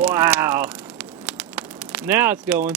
Wow. Now it's going.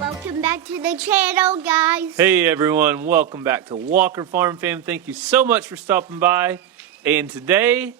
Welcome back to the channel, guys. Hey everyone, welcome back to Walker Farm Fam. Thank you so much for stopping by. And today,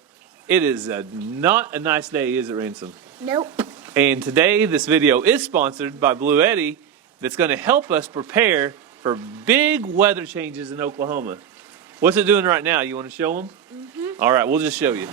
it is not a nice day, is it, Ransom? Nope. And today, this video is sponsored by Bluetti that's going to help us prepare for big weather changes in Oklahoma. What's it doing right now? You want to show them? Mm-hmm. All right, we'll just show you.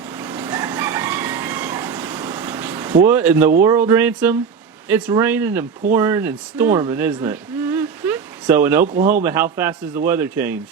What in the world, Ransom? It's raining and pouring and storming, isn't it? Mm-hmm. So in Oklahoma, how fast does the weather change?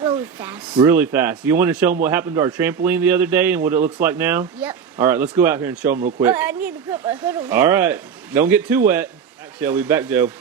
Really fast. Really fast. You want to show them what happened to our trampoline the other day and what it looks like now? Yep. All right, let's go out here and show them real quick. Oh, I need to put my hood on. All right, don't get too wet. Back, Shelby. Back, Joe.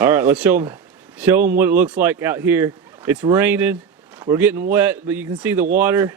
All right, let's show them what it looks like out here. It's raining. We're getting wet, but you can see the water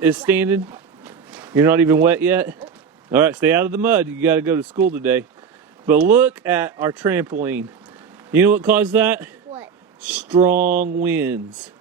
is standing. You're not even wet yet? All right, stay out of the mud. You got to go to school today. But look at our trampoline. You know what caused that? What? Strong winds.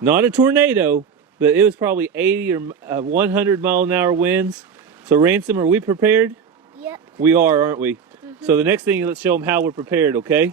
Not a tornado, but it was probably 80 or 100 mile an hour winds. So Ransom, are we prepared? Yep. We are, aren't we? Mm-hmm. So the next thing, let's show them how we're prepared, okay?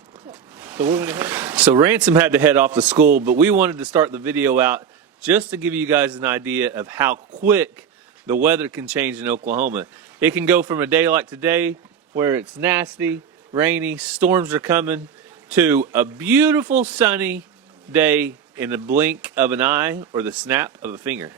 So we're gonna So Ransom had to head off to school, but we wanted to start the video out just to give you guys an idea of how quick the weather can change in Oklahoma. It can go from a day like today, where it's nasty, rainy, storms are coming, to a beautiful sunny day in the blink of an eye or the snap of a finger.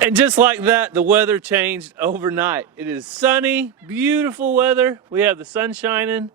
And just like that, the weather changed overnight. It is sunny, beautiful weather. We have the sun shining,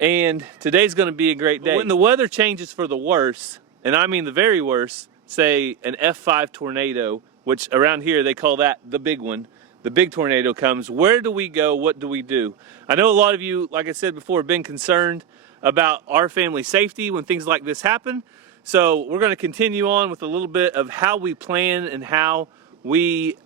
and today's gonna be a great day. But when the weather changes for the worse, and I mean the very worst, say an F5 tornado, which around here they call that the big one, the big tornado comes, where do we go? What do we do? I know a lot of you, like I said before, have been concerned about our family safety when things like this happen. So we're going to continue on with a little bit of how we plan and how we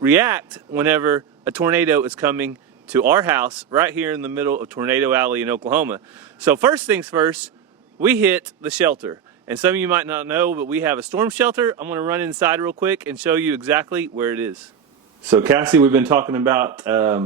react whenever a tornado is coming to our house right here in the middle of Tornado Alley in Oklahoma. So first things first, we hit the shelter. And some of you might not know, but we have a storm shelter. I'm going to run inside real quick and show you exactly where it is. So Cassie, we've been talking about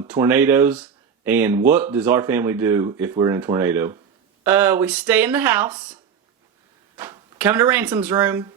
tornadoes, and what does our family do if we're in a tornado? We stay in the house, come to Ransom's room,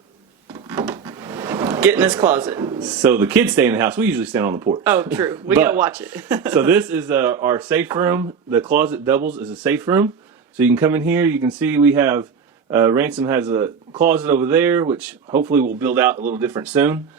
get in his closet. So the kids stay in the house. We usually stand on the porch. Oh, true. We gotta watch it. So this is our safe room. The closet doubles as a safe room. So you can come in here. You can see we have, Ransom has a closet over there, which hopefully we'll build out a little different soon.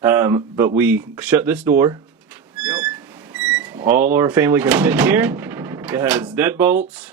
But we shut this door. Yep. All our family can fit in here. It has deadbolts.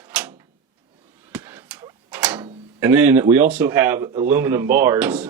And then we also have aluminum bars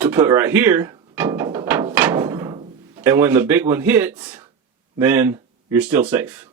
to put right here. And when the big one hits, then you're still safe.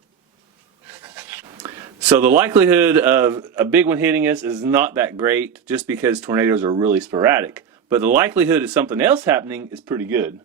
So the likelihood of a big one hitting us is not that great, just because tornadoes are really sporadic. But the likelihood of something else happening is pretty good.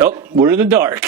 Oh, we're in the dark.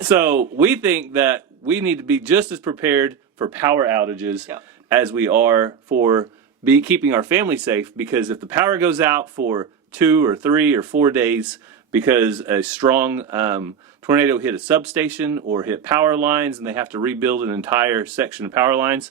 So we think that we need to be just as prepared for power outages as we are for keeping our family safe, because if the power goes out for 2 or 3 or 4 days because a strong tornado hit a substation or hit power lines and they have to rebuild an entire section of power lines.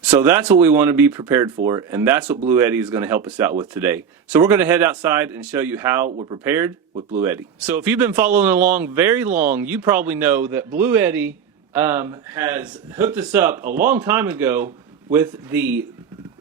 So that's what we want to be prepared for, and that's what Bluetti is going to help us out with today. So we're going to head outside and show you how we're prepared with Bluetti. So if you've been following along very long, you probably know that Bluetti has hooked us up a long time ago with the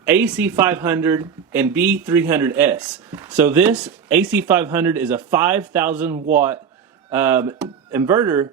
AC500 and B300S. So this AC500 is a 5,000 watt inverter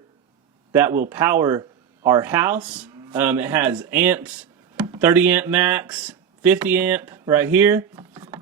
that will power our house. It has amps, 30 amp max, 50 amp right here.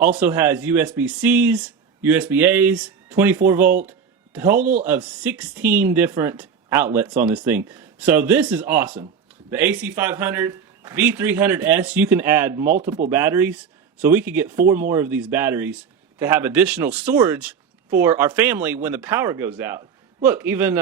Also has USB-Cs, USB-As, 24 volt, total of 16 different outlets on this thing. So this is awesome. The AC500, B300S, you can add multiple batteries. So we could get 4 more of these batteries to have additional storage for our family when the power goes out. Look, even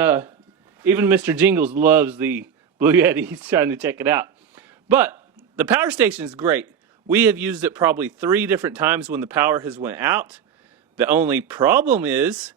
Mr. Jingles loves the Bluetti. He's trying to check it out. But the power station is great. We have used it probably 3 different times when the power has went out. The only problem is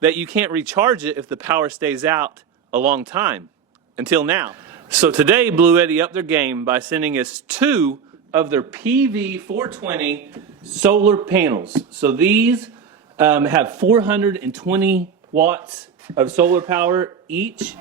that you can't recharge it if the power stays out a long time, until now. So today, Bluetti upped their game by sending us 2 of their PV420 solar panels. So these have 420 watts of solar power each.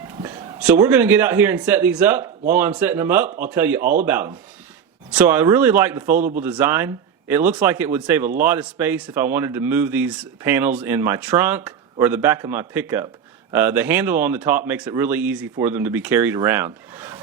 So we're gonna get out here and set these up. While I'm setting them up, I'll tell you all about them. So I really like the foldable design. It looks like it would save a lot of space if I wanted to move these panels in my trunk or the back of my pickup. The handle on the top makes it really easy for them to be carried around.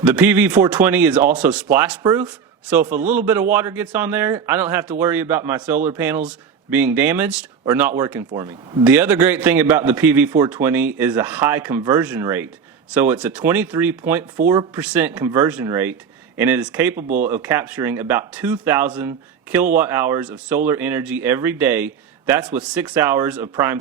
The PV420 is also splash proof, so if a little bit of water gets on there, I don't have to worry about my solar panels being damaged or not working for me. The other great thing about the PV420 is a high conversion rate. So it's a 23.4% conversion rate, and it is capable of capturing about 2,000 kilowatt hours of solar energy every day. That's with 6 hours of prime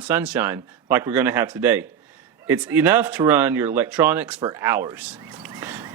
sunshine, like we're going to have today. It's enough to run your electronics for hours.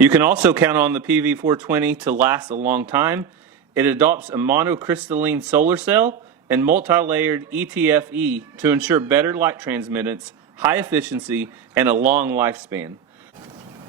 You can also count on the PV420 to last a long time. It adopts a monocrystalline solar cell and multi-layered ETFE to ensure better light transmittance, high efficiency, and a long lifespan.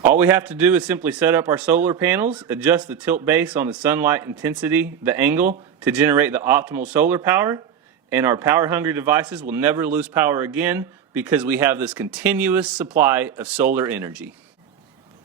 All we have to do is simply set up our solar panels, adjust the tilt base on the sunlight intensity, the angle, to generate the optimal solar power, and our power-hungry devices will never lose power again because we have this continuous supply of solar energy.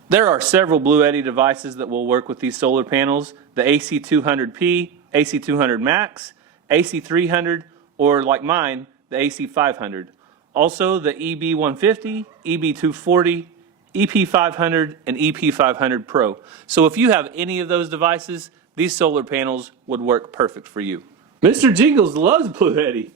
There are several Bluetti devices that will work with these solar panels: the AC500P, AC500 Max, AC300, or like mine, the AC500. Also the EB150, EB240, EP500, and EP500 Pro. So if you have any of those devices, these solar panels would work perfect for you. Mr. Jingles loves Bluetti.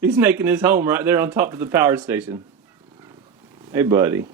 He's making his home right there on top of the power station. Hey, buddy.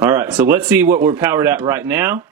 All right, so let's see what we're powered at right now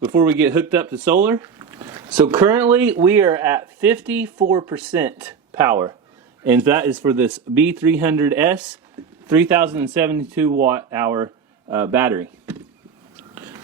before we get hooked up to solar. So currently we are at 54% power, and that is for this B300S 3072 watt hour battery.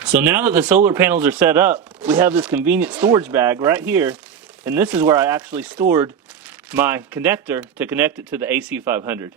So now that the solar panels are set up, we have this convenient storage bag right here, and this is where I actually stored my connector to connect it to the AC500.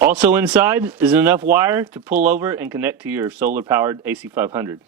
Also inside is enough wire to pull over and connect to your solar powered AC500.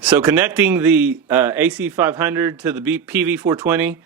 So connecting the AC500 to the PV420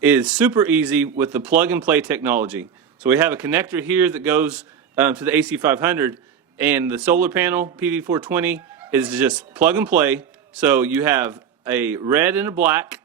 is super easy with the plug and play technology. So we have a connector here that goes to the AC500, and the solar panel PV420 is just plug and play. So you have a red and a black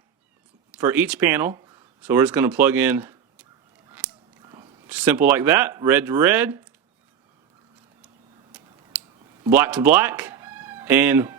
for each panel. So we're just going to plug in, simple like that, red to red, black to black, and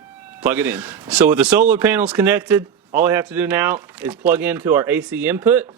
plug it in. So with the solar panels connected, all I have to do now is plug into our AC input.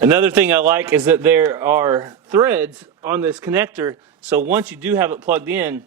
Another thing I like is that there are threads on this connector, so once you do have it plugged in,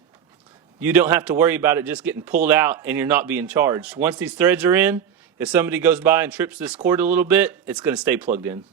you don't have to worry about it just getting pulled out and you're not being charged. Once these threads are in, if somebody goes by and trips this cord a little bit, it's going to stay plugged in.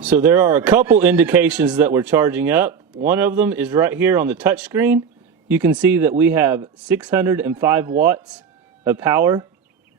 So there are a couple indications that we're charging up. One of them is right here on the touch screen. You can see that we have 605 watts of power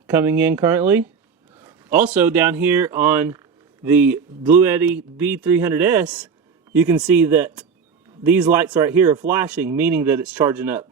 coming in currently. Also down here on the Bluetti B300S, you can see that these lights right here are flashing, meaning that it's charging up.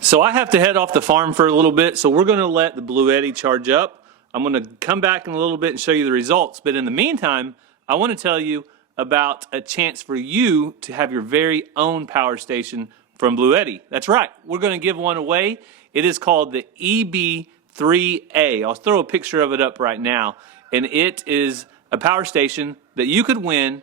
So I have to head off the farm for a little bit, so we're going to let the Bluetti charge up. I'm going to come back in a little bit and show you the results, but in the meantime, I want to tell you about a chance for you to have your very own power station from Bluetti. That's right, we're going to give one away. It is called the EB3A. I'll throw a picture of it up right now, and it is a power station that you could win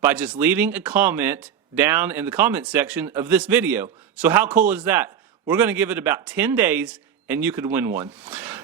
by just leaving a comment down in the comment section of this video. So how cool is that? We're going to give it about 10 days and you could win one.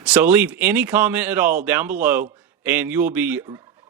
So leave any comment at all down below and you will be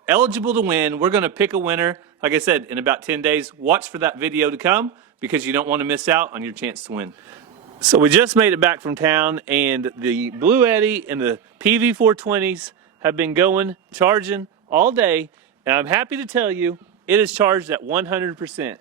eligible to win. We're going to pick a winner, like I said, in about 10 days. Watch for that video to come because you don't want to miss out on your chance to win. So we just made it back from town, and the Bluetti and the PV420s have been going, charging all day, and I'm happy to tell you it is charged at 100%.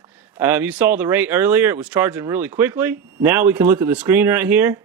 You saw the rate earlier, it was charging really quickly. Now we can look at the screen right here.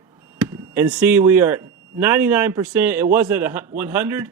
and see we are at 99%. It was at 100,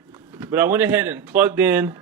but I went ahead and plugged in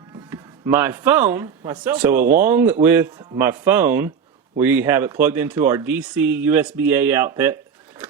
my phone, my cell phone. So along with my phone, we have it plugged into our DC USB-A output,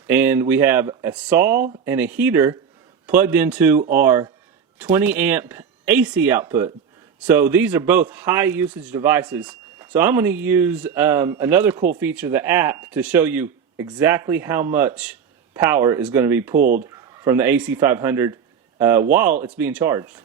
and we have a saw and a heater plugged into our 20 amp AC output. So these are both high usage devices. So I'm going to use another cool feature of the app to show you exactly how much power is going to be pulled from the AC500 while it's being charged.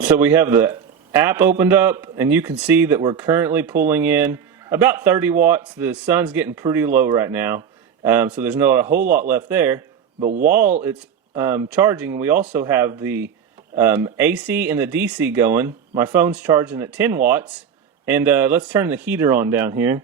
So we have the app opened up, and you can see that we're currently pulling in about 30 watts. The sun's getting pretty low right now, so there's not a whole lot left there. But while it's charging, we also have the AC and the DC going. My phone's charging at 10 watts, and let's turn the heater on down here.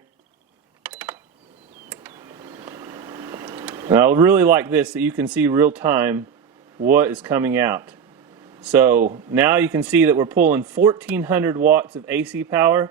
And I really like this, that you can see real time what is coming out. So now you can see that we're pulling 1400 watts of AC power,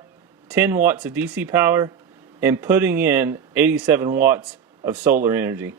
10 watts of DC power, and putting in 87 watts of solar energy.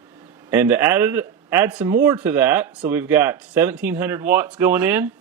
And to add some more to that, so we've got 1700 watts going in.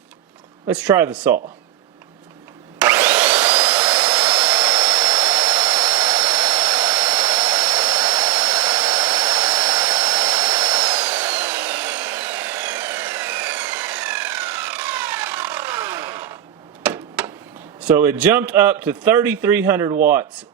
Let's try the saw. So it jumped up to 3,300 watts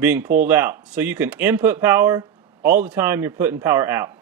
being pulled out. So you can input power all the time you're putting power out.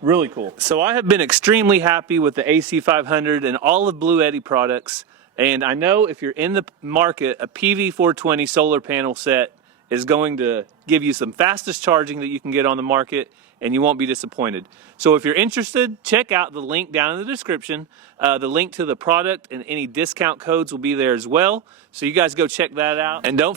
Really cool. So I have been extremely happy with the AC500 and all of Bluetti products. And I know if you're in the market, a PV420 solar panel set is going to give you some fastest charging that you can get on the market, and you won't be disappointed. So if you're interested, check out the link down in the description. The link to the product and any discount codes will be there as well. So you guys go check that out. And don't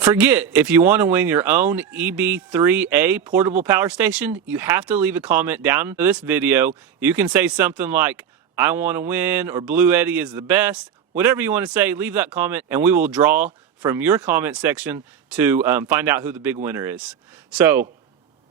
forget, if you want to win your own EB3A portable power station, you have to leave a comment down to this video. You can say something like, I want to win, or Bluetti is the best. Whatever you want to say, leave that comment, and we will draw from your comment section to find out who the big winner is. So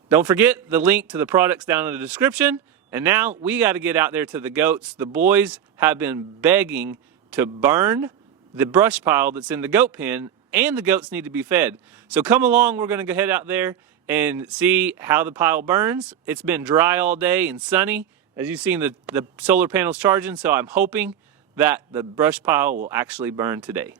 don't forget the link to the products down in the description. And now we got to get out there to the goats. The boys have been begging to burn the brush pile that's in the goat pen, and the goats need to be fed. So come along, we're going to go head out there and see how the pile burns. It's been dry all day and sunny. As you've seen, the solar panel's charging, so I'm hoping that the brush pile will actually burn today.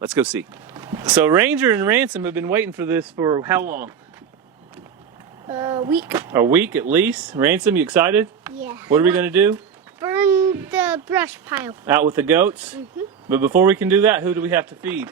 Let's go see. So Ranger and Ransom have been waiting for this for how long? A week. A week at least. Ransom, you excited? Yeah. What are we going to do? Burn the brush pile. Out with the goats? Mm-hmm. But before we can do that, who do we have to feed?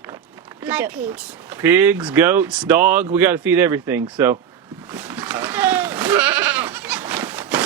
My pigs. Pigs, goats, dog. We got to feed everything. So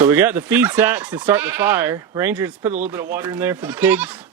we got the feed sacks to start the fire. Ranger, just put a little bit of water in there for the pigs.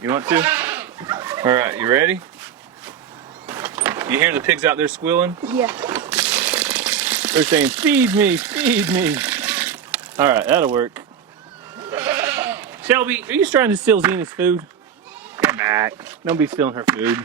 You want to? All right, you ready? You hear the pigs out there squealing? Yeah. They're saying, feed me, feed me. All right, that'll work. Shelby, are you trying to steal Zena's food? Come back. Don't be stealing her food.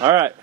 All right.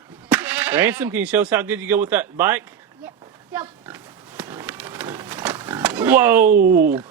Ransom, can you show us how good you go with that bike? Yep. Yep. Whoa!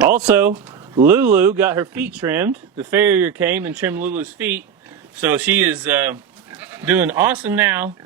Also, Lulu got her feet trimmed. The farrier came and trimmed Lulu's feet. So she is doing awesome now.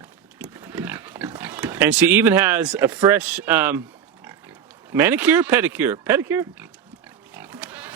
And she even has a fresh manicure, pedicure.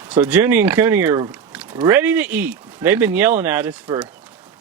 So Junie and Cooney are ready to eat. They've been yelling at us for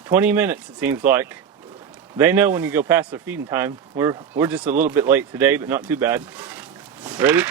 20 minutes, it seems like. They know when you go past their feeding time. We're just a little bit late today, but not too bad. Ready?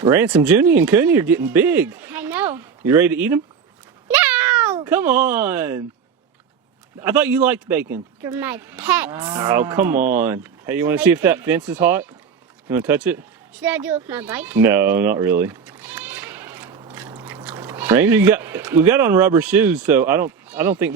Ransom, Junie, and Cooney are getting big. I know. You ready to eat them? No! Come on. I thought you liked bacon. They're my pets. Oh, come on. Hey, you want to see if that fence is hot? You want to touch it? Should I do it with my bike? No, not really. Ranger, we got on rubber shoes, so I don't think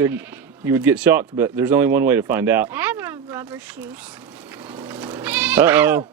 you would get shocked, but there's only one way to find out. I have on rubber shoes. Uh-oh.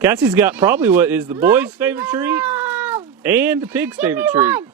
Cassie's got probably what is the boys' favorite treat. and the pig's Give me favorite treat. one.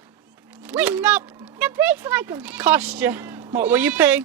Wait, Nope. the pigs like them. Cost you. What will you pay?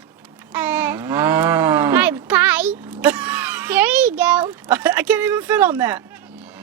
My pie. Here you go. I can't even fit on that.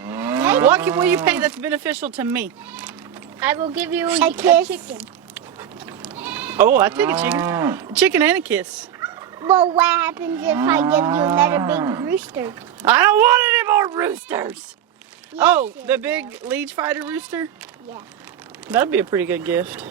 Hey, What will you pay that's beneficial to me? I will give you a kiss. Chicken. Oh, I take a chicken. A chicken and a kiss. Well, what happens if I give you another big rooster? I don't want any more roosters. Yes, Oh, you the do. big leech fighter rooster? Yeah. That'd be a pretty good gift.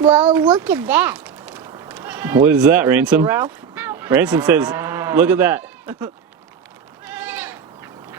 Well, look at that. What is that, Ransom? Ralph? Ransom says, look at that.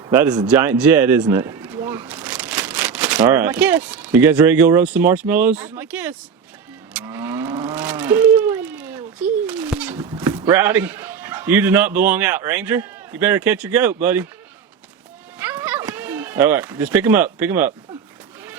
That is a giant jet, isn't it? Yeah. All My right. kiss. You guys ready to go roast some marshmallows? There's my kiss. Give me one now. Gee. Rowdy, you do not belong out, Ranger. You better catch your goat, buddy. Ow. All right, just pick him up. Pick him up.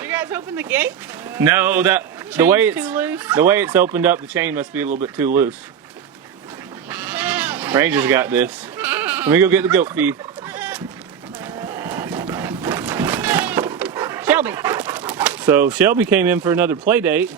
You guys open the gate? No, the way it's too loose? the way it's opened up, the chain must be a little bit too loose. Ranger's got this. Let me go get the goat feed. Shelby. So Shelby came in for another play date.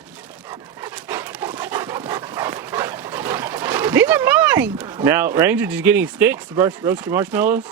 These are mine. Now, Ranger, did you get any sticks to roast your marshmallows?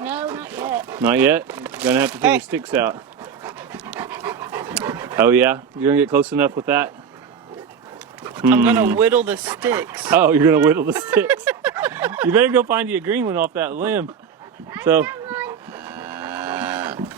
No, not yet. Not yet. Gonna have to take your sticks out. Oh yeah, you're gonna get close enough with that. I'm gonna whittle the sticks. Oh, you're gonna whittle the sticks. You better go find you a green one off that limb. So,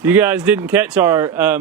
you guys didn't catch our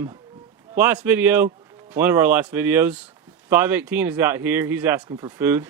last video, one of our last videos. 518 is out here. He's asking for food.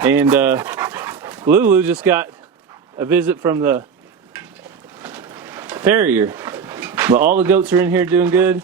And Lulu just got a visit from the farrier. But all the goats are in here doing good.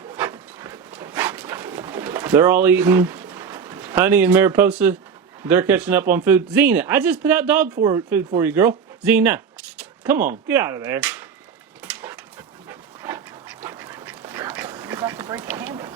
They're all eating. Honey and Mariposa, they're catching up on food. Xena, I just put out dog food for you, girl. Xena, come on, get out of there. You're about to break the handle.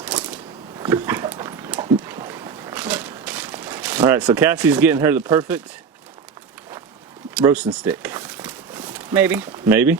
All right, so Cassie's getting her the perfect roasting stick. Maybe. Maybe.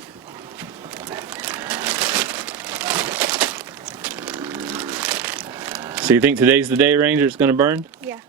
So you think today's the day, Ranger, it's going to burn? Yeah.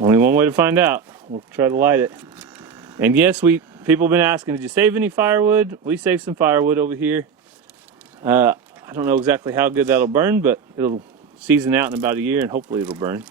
Only one way to find out. We'll try to light it. And yes, people have been asking, did you save any firewood? We saved some firewood over here. I don't know exactly how good that'll burn, but it'll season out in about a year and hopefully it'll burn.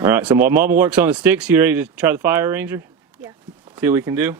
All right, so while Mama works on the sticks, you ready to try the fire, Ranger? Yeah. See what we can do?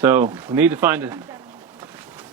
So we need to find a...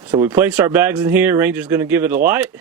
So we placed our bags in here. Ranger's going to give it a light.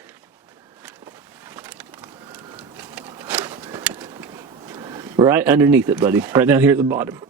Right underneath it, buddy. Right down here at the bottom.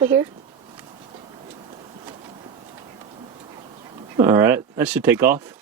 Right here? All right, that should take off.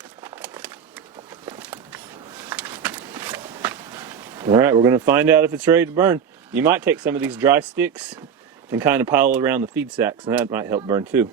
All right, we're going to find out if it's ready to burn. You might take some of these dry sticks and kind of pile it around the feed sacks, and that might help burn too.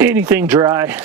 Anything dry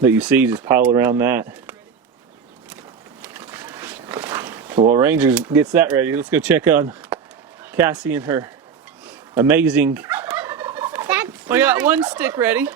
that you see, just pile around that. So while Ranger gets that ready, let's go check on Cassie and her amazing... We got one stick ready.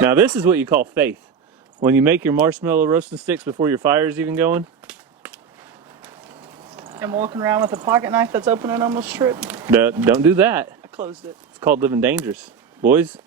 Now this is what you call faith. When you make your marshmallow roasting sticks before your fire is even going. I'm walking around with a pocket knife that's open and almost tripped. Don't do that. I closed it. It's called living dangerous. Boys,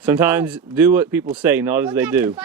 sometimes do what people say, not as they do.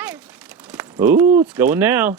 Ooh, it's going now.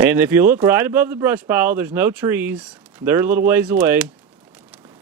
And if you look right above the brush pile, there's no trees. They're a little ways away.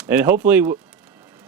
And hopefully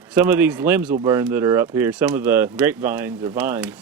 some of these limbs will burn that are up here. Some of the grapevines or vines.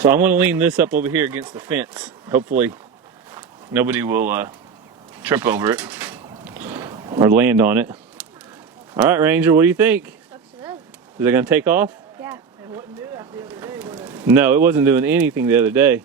So I'm going to lean this up over here against the fence. Hopefully nobody will trip over it or land on it. All right, Ranger, what do you think? Looks good. Is it going to take off? Yeah. It wouldn't do that the other day, would it? No, it wasn't doing anything the other day.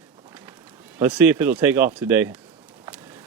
Let's see if it'll take off today.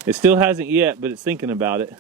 It still hasn't yet, but it's thinking about it.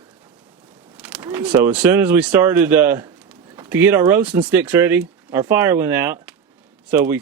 So as soon as we started to get our roasting sticks ready, our fire went out. So we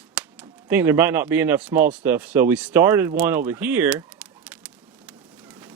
think there might not be enough small stuff. So we started one over here.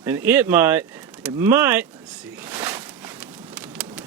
And it might, let's see.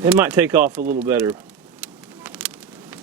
it might take off a little better.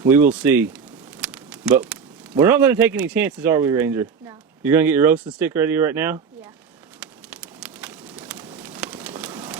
We will see. But we're not going to take any chances, are we, Ranger? No. You're going to get your roasting stick ready right now? Yeah.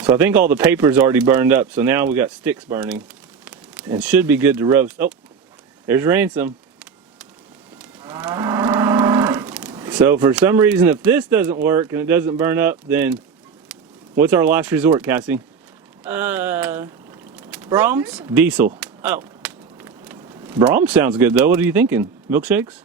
So I think all the paper's already burned up, so now we got sticks burning. And should be good to roast. Oh, there's Ransom. So for some reason, if this doesn't work and it doesn't burn up, then what's our last resort, Cassie? Brahms? Diesel. Oh, Brahms sounds good though. What are you thinking? Milkshakes?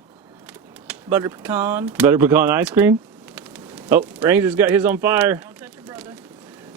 butter pecan. Butter pecan ice cream? Oh, Ranger's got his on fire. Don't touch your brother.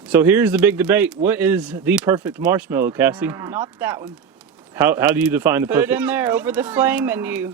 So here's the big debate. What is the perfect marshmallow, Cassie? Not that one. How do you define the Put perfect? it in there over the flame and you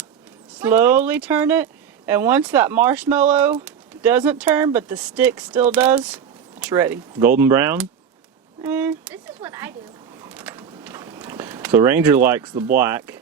slowly turn it. And once that marshmallow doesn't turn, but the stick still does, it's ready. Golden brown? This is what I do. So Ranger likes the black.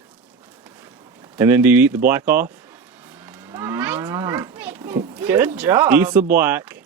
And then do you eat the black off? Mine's perfect. Good job. Eats the black.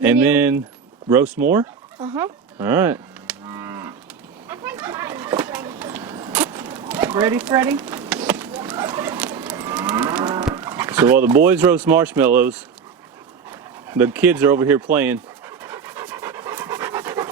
And then roast more? Uh-huh. All right. I think mine's Ready, Freddie? So while the boys roast marshmallows, the kids are over here playing.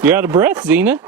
You out of breath, Zena?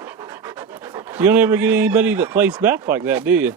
You don't ever get anybody that plays back like that, do you?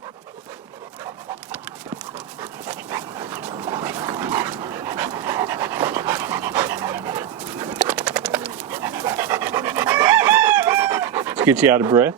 Let's get you out of breath.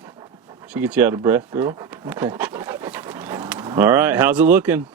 She get you out of breath, girl. Okay. All right, how's it looking?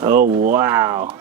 Oh, wow.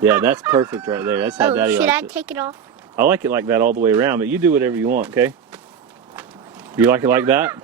Yeah, that's perfect right there. That's how Daddy should I likes it. take it off? I like it like that all the way around, but you do whatever you want, okay? You like it like that?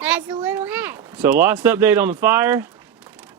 That's a little hat. So last update on the fire.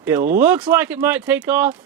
It looks like it might take off,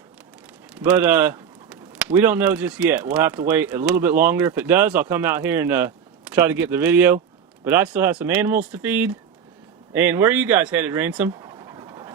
but we don't know just yet. We'll have to wait a little bit longer. If it does, I'll come out here and try to get the video. But I still have some animals to feed. And where are you guys headed, Ransom?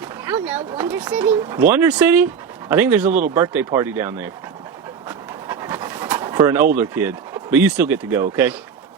I don't know. Wonder City? Wonder City? I think there's a little birthday party down there. For an older kid. But you still get to go, okay?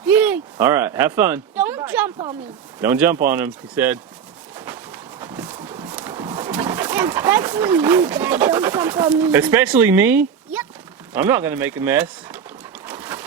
Yay! All right, have fun. Don't jump on me. Don't jump on him, he said. And especially you, Dad. Don't jump on me. Especially me? Yep. I'm not going to make a mess.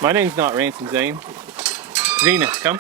My name's not Ransom Zane. Zena, come.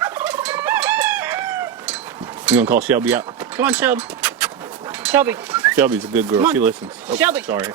You going to call Shelby out? Come on, Shelby. Shelby. Shelby's a good girl. Come on. She listens. Oh, Shelby. Sorry.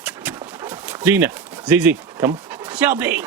Zena. ZZ, come. Shelby.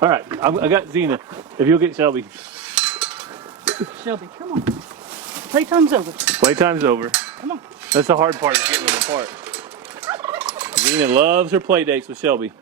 All right, I got Zena. If you'll get Shelby. Shelby, come on. Playtime's over. Playtime's over. Come on. That's the hard part, is getting them apart. Zena loves her play dates with Shelby.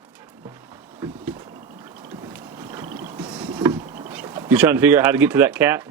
You trying to figure out how to get to that cat?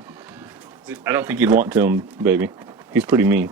I don't think you'd want to him, baby. He's pretty mean.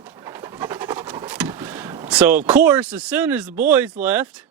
So, of course, as soon as the boys left,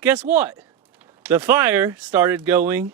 guess what? The fire started going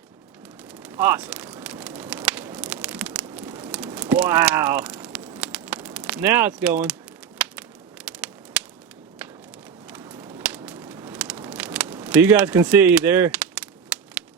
awesome. Wow. Now it's going. So you guys can see they're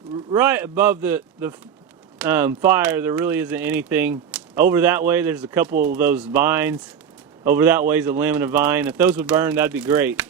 right above the fire. There really isn't anything. Over that way, there's a couple of those vines. Over that way is a limb and a vine. If those would burn, that'd be great.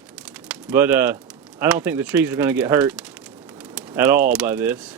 But I don't think the trees are going to get hurt at all by this.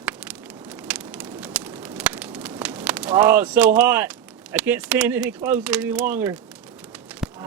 Oh, it's so hot. I can't stand any closer any longer.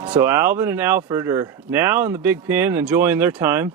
So Alvin and Alfred are now in the big pen enjoying their time.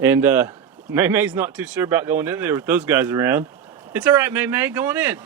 And May May's not too sure about going in there with those guys around. It's all right, May May, go on in.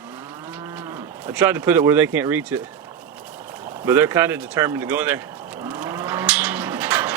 I tried to put it where they can't reach it. But they're kind of determined to go in there.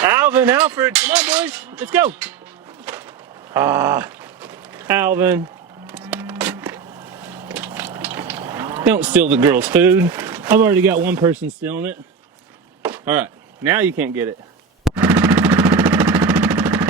Alvin, Alfred, come on, boys. Let's go. Ah, Alvin. Don't steal the girls' food. I've already got one person stealing it. All right, now you can't get it.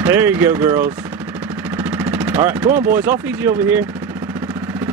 There you go, girls. All right, come on, boys. I'll feed you over here.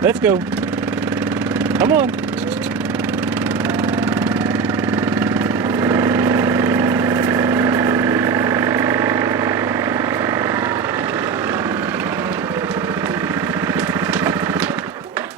Let's go. Come on.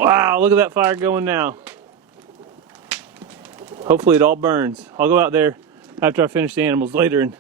Wow, look at that fire going now. Hopefully it all burns. I'll go out there after I finish the animals later and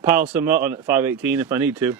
pile some up on at 518 if I need to.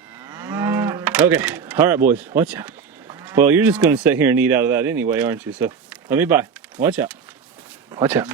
Okay, all right, boys, watch out. Well, you're just gonna sit here and eat out of that anyway, aren't you? So let me by. Watch out. Watch out.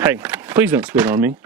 Hey, please don't spit on me.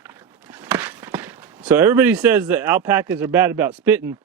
So everybody says that alpacas are bad about spitting,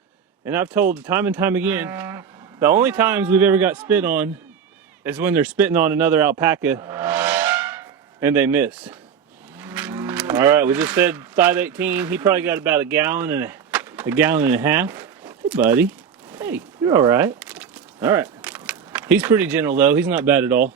and I've told time and time again, the only times we've ever got spit on is when they're spitting on another alpaca and they miss. All right, we just fed 518. He probably got about a gallon and a half. Hey, buddy. Hey, you're all right. All right. He's pretty gentle though. He's not bad at all.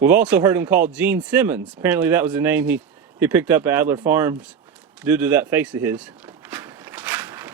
We've also heard him called Gene Simmons. Apparently that was a name he picked up at Adler Farms due to that face of his.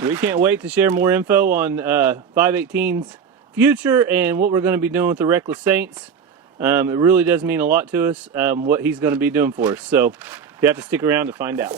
We can't wait to share more info on 518's future and what we're going to be doing with the Reckless Saints. It really does mean a lot to us what he's going to be doing for us. So you have to stick around to find out.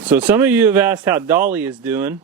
So some of you have asked how Dolly is doing,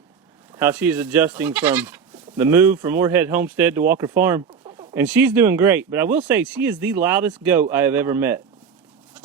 how she's adjusting from the move from Moorhead Homestead to Walker Farm. And she's doing great, but I will say she is the loudest goat I have ever met.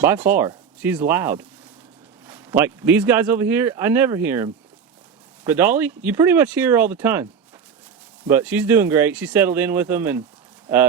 By far. She's loud. Like these guys over here, I never hear them. But Dolly, you pretty much hear her all the time. But she's doing great. She settled in with them, and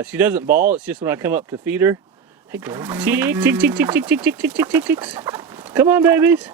she doesn't bawl. It's just when I come up to feed her. Hey girl. Chick, chick, chick, chick, chick, chick, chick, chick, chick, chick, chicks. Come on, babies.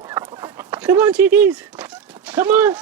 Come on, chickies. Come on.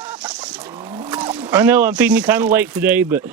I know I'm feeding you kind of late today, but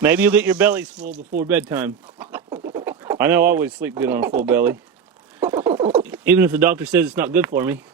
maybe you'll get your bellies full before bedtime. I know I always sleep good on a full belly, even if the doctor says it's not good for me.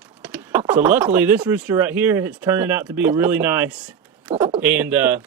So luckily, this rooster right here is turning out to be really nice, and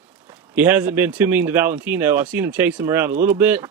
he hasn't been too mean to Valentino. I've seen him chase him around a little bit,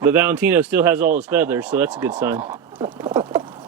but Valentino still has all his feathers, so that's a good sign.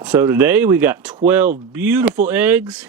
So today we got 12 beautiful eggs.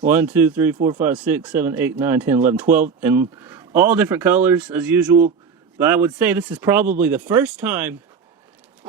1, 2, 3, 4, 5, 6, 7, 8, 9, 10, 11, 12, and all different colors as usual. But I would say this is probably the first time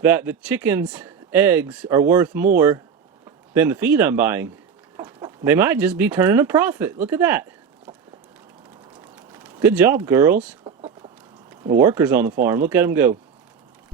that the chickens' eggs are worth more than the feed I'm buying. They might just be turning a profit. Look at that. Good job, girls. The workers on the farm. Look at them go.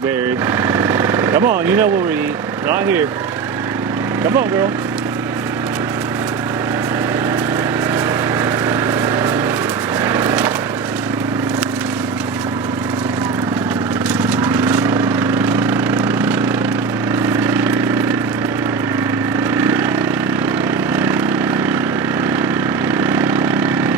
Barry. Come on, you know what we eat. Not here. Come on, girl.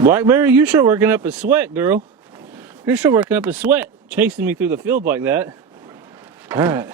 Blackberry, you're sure working up a sweat, girl. You're sure working up a sweat, chasing me through the field like that. All right.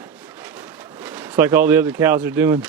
It's like all the other cows are doing.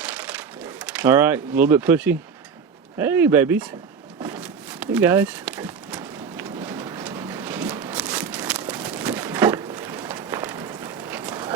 All right, a little bit pushy. Hey, babies. Hey, guys.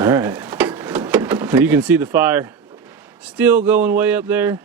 All right. Now you can see the fire still going way up there.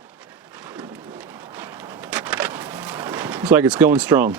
Looks like it's going strong.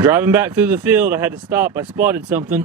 Driving back through the field, I had to stop. I spotted something.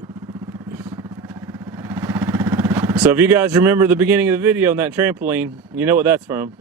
So if you guys remember the beginning of the video on that trampoline, you know what that's from.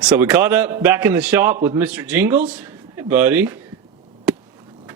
So we caught up back in the shop with Mr. Jingles. Hey, buddy.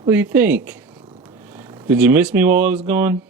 What do you think? Did you miss me while I was gone?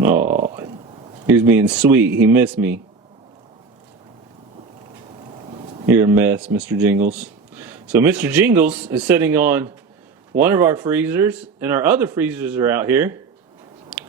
Oh, he was being sweet. He missed me. You're a mess, Mr. Jingles. So Mr. Jingles is sitting on one of our freezers, and our other freezers are out here.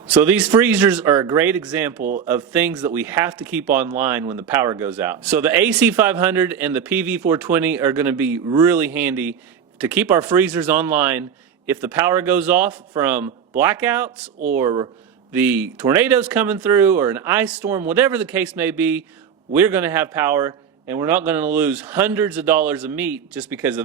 So these freezers are a great example of things that we have to keep online when the power goes out. So the AC500 and the PV420 are going to be really handy to keep our freezers online if the power goes off from blackouts or the tornadoes coming through or an ice storm, whatever the case may be. We're going to have power, and we're not going to lose hundreds of dollars of meat just because of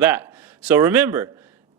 that. So remember,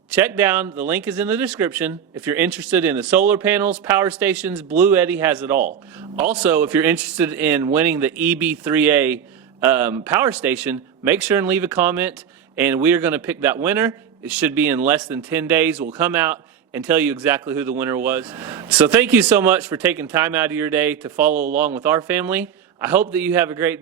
check down. The link is in the description. If you're interested in the solar panels, power stations, Bluetti has it all. Also, if you're interested in winning the EB3A power station, make sure and leave a comment, and we are going to pick that winner. It should be in less than 10 days. We'll come out and tell you exactly who the winner was. So thank you so much for taking time out of your day to follow along with our family. I hope that you have a great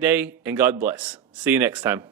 day, and God bless. See you next time.